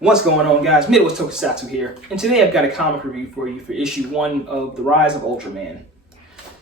What's going on, guys? Midwest Tokusatsu here, and today I've got a comic review for you for issue 1 of the Rise of Ultraman.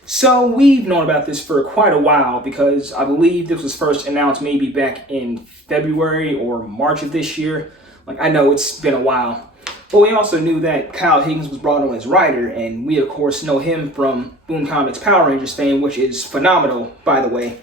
So we've known about this for quite a while because I believe this was first announced maybe back in February or March of this year. I know it's been a while. But we also knew that Kyle Higgins was brought on as writer, and we of course know him from Boom Comics Power Rangers fame, which is phenomenal, by the way.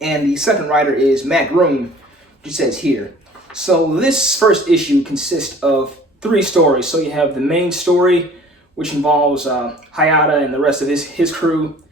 And the second writer is Matt Groom, which it says here. So this first issue consists of 3 stories. So you have the main story, which involves Hayata and the rest of his crew.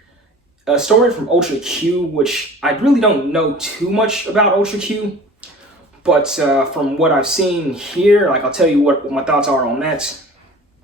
A story from Ultra Q, which I really don't know too much about Ultra Q. But from what I've seen here, I'll tell you what my thoughts are on that.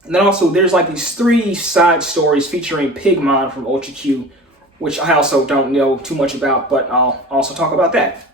And then also there's these 3 side stories featuring Pigmon from Ultra Q, which I also don't know too much about, but I'll also talk about that.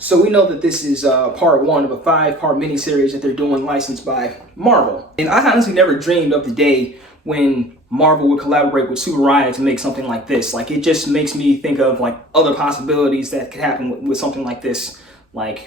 So we know that this is part 1 of a 5-part miniseries that they're doing licensed by Marvel. And I honestly never dreamed of the day when Marvel would collaborate with Super Riot to make something like this. It just makes me think of other possibilities that could happen with something like this.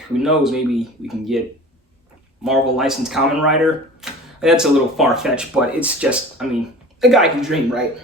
Who knows, maybe we can get Marvel licensed Kamen Rider. That's a little far-fetched, but it's just, a guy can dream, right?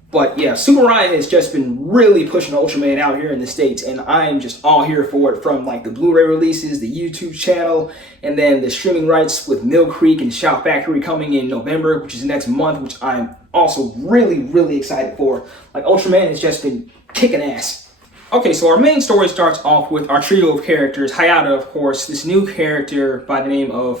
But yeah, Super Riot has just been really pushing Ultraman out here in the States, and I'm just all here for it, from the Blu-ray releases, the YouTube channel, and then the streaming rights with Mill Creek and Shout Factory coming in November, which is next month, which I'm also really excited for. Ultraman has just been kicking ass. Okay, so our main story starts off with our trio of characters. Hayata, of course, this new character by the name of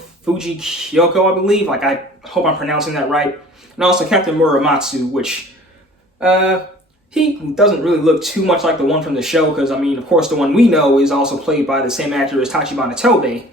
Fuji Kyoko, I believe. I hope I'm pronouncing that right. And also Captain Muramatsu, which he doesn't really look too much like the one from the show, because, of course, the one we know is also played by the same actor as Tachibana Tobe,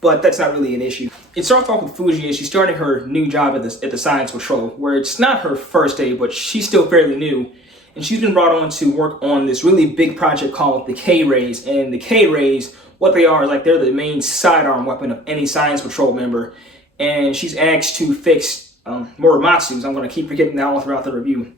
but that's not really an issue. It starts off with Fuji as she's starting her new job at the Science Patrol, where it's not her first day, but she's still fairly new, and she's been brought on to work on this really big project called the K-Rays. And the K-Rays, what they are is they're the main sidearm weapon of any Science Patrol member, and she's asked to fix Muramatsu's. I'm going to keep forgetting that all throughout the review.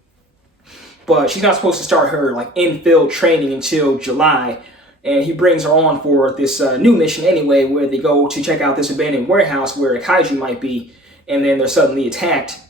But she's not supposed to start her in-field training until July, and he brings her on for this new mission anyway, where they go to check out this abandoned warehouse where a kaiju might be, and then they're suddenly attacked.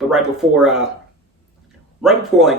But right before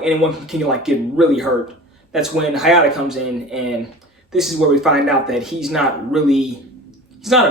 anyone can get really hurt, that's when Hayata comes in, and this is where we find out that he's not a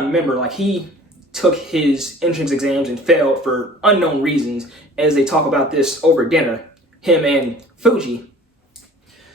member. He took his entrance exams and failed for unknown reasons, as they talk about this over dinner, him and Fuji.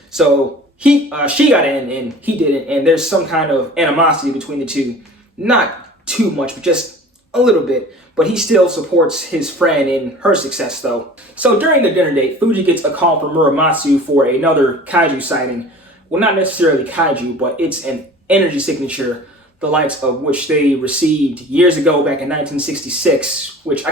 So she got in and he didn't, and there's some kind of animosity between the two. Not too much, but just a little bit. But he still supports his friend in her success, though. So during the dinner date, Fuji gets a call from Muramatsu for another kaiju sighting. Well, not necessarily kaiju, but it's an energy signature, the likes of which they received years ago back in 1966, which I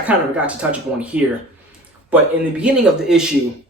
kind of forgot to touch upon here. But in the beginning of the issue,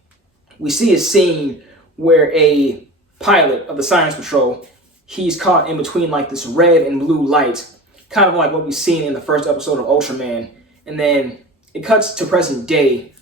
we see a scene where a pilot of the Science Patrol, he's caught in between this red and blue light, kind of like what we've seen in the first episode of Ultraman. And then it cuts to present day,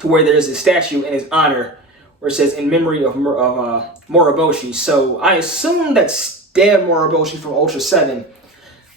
to where there's a statue in his honor, where it says, "In memory of Moriboshi." So I assume that's Dan Moriboshi from Ultra 7,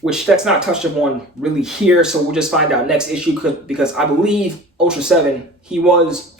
which that's not touched upon really here, so we'll just find out next issue, because I believe Ultra 7, he was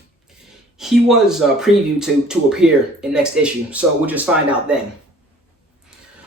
previewed to appear in next issue, so we'll just find out then.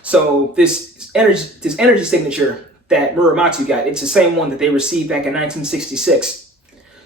So this energy signature that Muramatsu got, it's the same one that they received back in 1966.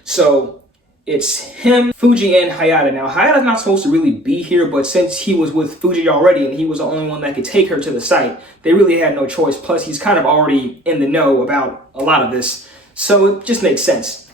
So it's him, Fuji, and Hayata. Now, Hayata's not supposed to really be here, but since he was with Fuji already and he was the only one that could take her to the site, they really had no choice. Plus, he's kind of already in the know about a lot of this, so it just makes sense.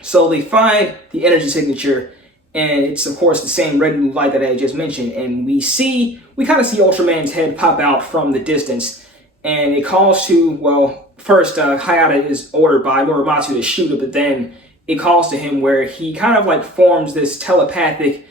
So they find the energy signature, and it's, of course, the same red and blue light that I just mentioned, and we kind of see Ultraman's head pop out from the distance, and it calls to, well, first, Hayata is ordered by Muramatsu to shoot it, but then it calls to him where he kind of forms this telepathic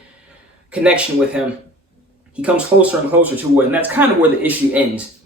connection with him. He comes closer and closer to it, and that's kind of where the issue ends.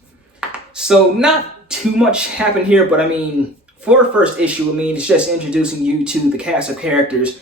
So not too much happened here, but for a first issue, it's just introducing you to the cast of characters.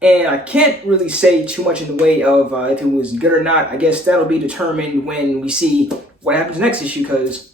And I can't really say too much in the way of if it was good or not. I guess that'll be determined when we see what happens next issue, because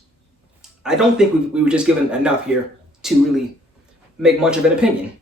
I don't think we were just given enough here to really make much of an opinion.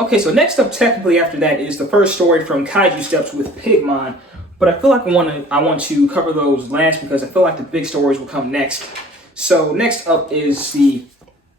Okay, so next up, technically after that, is the first story from Kaiju Steps with Pigmon, but I feel like I want to cover those last because I feel like the big stories will come next. So next up is the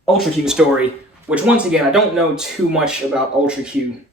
Ultra Q story, which once again I don't know too much about Ultra Q,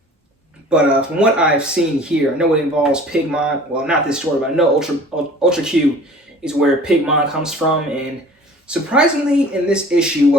but from what I've seen here, I know it involves Pigmon. Well, not this story, but I know Ultra Q is where Pigmon comes from, and surprisingly in this issue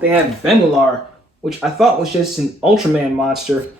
they have Vemular, which I thought was just an Ultraman monster,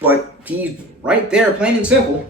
but he's right there, plain and simple.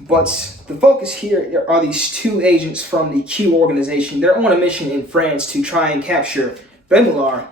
But the focus here are these two agents from the Q organization. They're on a mission in France to try and capture Vemular.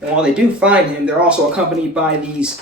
And while they do find him, they're also accompanied by these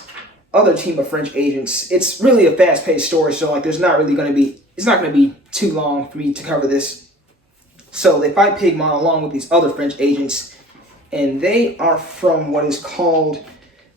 other team of French agents. It's really a fast-paced story, so like it's not going to be too long for me to cover this. So they fight Pigmon along with these other French agents, and they are from what is called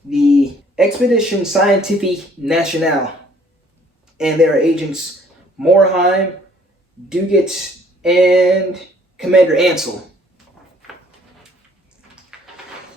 the Expedition Scientifique Nationale. And there are agents Morheim, Dugat, and Commander Ansel.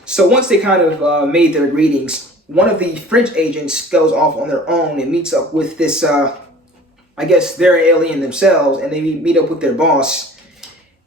So once they kind of made their greetings, one of the French agents goes off on their own and meets up with this, I guess they're alien themselves, and they meet up with their boss.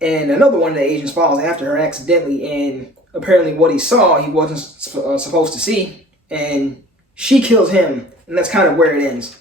And another one of the agents follows after her accidentally, and apparently what he saw, he wasn't supposed to see, and she kills him, and that's kind of where it ends.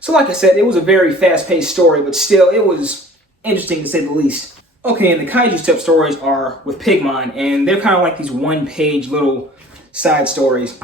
So like I said, it was a very fast-paced story, but still, it was interesting to say the least. Okay, and the Kaiju Step stories are with Pigmon, and they're kind of like these one-page little side stories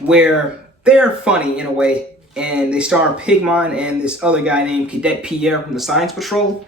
where they're funny in a way, and they star Pigmon and this other guy named Cadet Pierre from the Science Patrol.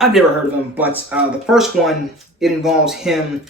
I've never heard of him, but the first one, it involves him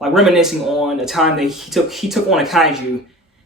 like reminiscing on a time that he took on a kaiju,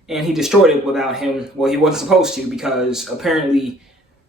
and he destroyed it without him. Well, he wasn't supposed to, because apparently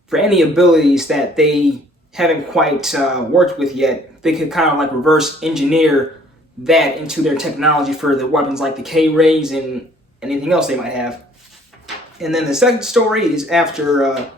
for any abilities that they haven't quite worked with yet, they could kind of like reverse engineer that into their technology for the weapons like the K-rays and anything else they might have. And then the second story is after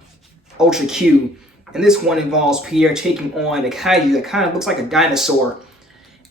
Ultra Q, and this one involves Pierre taking on a kaiju that kind of looks like a dinosaur,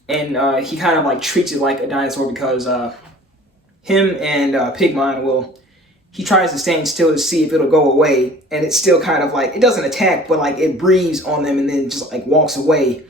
and he kind of like treats it like a dinosaur because him and Pigmon he tries to stand still to see if it'll go away, and it's still kind of like, it doesn't attack, but like it breathes on them and then just like walks away.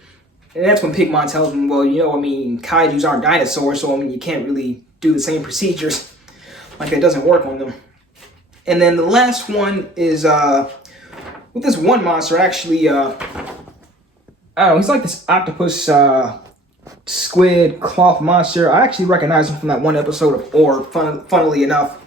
And that's when Pigmon tells him, well, you know, I mean, kaijus aren't dinosaurs, so I mean, you can't really do the same procedures. Like, it doesn't work on them. And then the last one is with this one monster, actually, I don't know, he's like this octopus, squid, cloth monster. I actually recognize him from that one episode of Orb, funnily enough.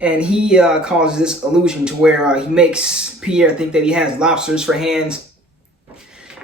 And he causes this illusion to where he makes Pierre think that he has lobsters for hands.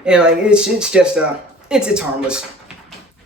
And like it's just it's harmless.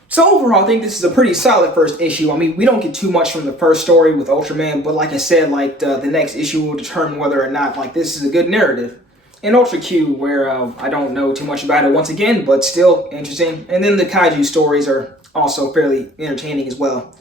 So overall, I think this is a pretty solid first issue. I mean, we don't get too much from the first story with Ultraman, but like I said, like the next issue will determine whether or not like this is a good narrative. And Ultra Q, where I don't know too much about it once again, but still interesting. And then the kaiju stories are also fairly entertaining as well.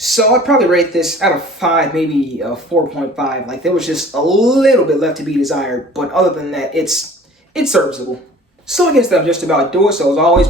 So I'd probably rate this out of 5, maybe 4.5. Like, there was just a little bit left to be desired, but other than that, it's serviceable. So I guess that'll just about do it. So as always,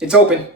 it's open.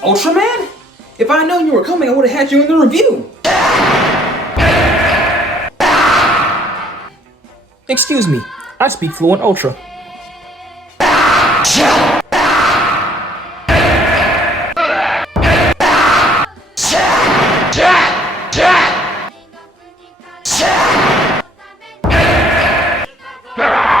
Ultraman? If I'd known you were coming, I would have had you in the review. Excuse me, I speak fluent Ultra.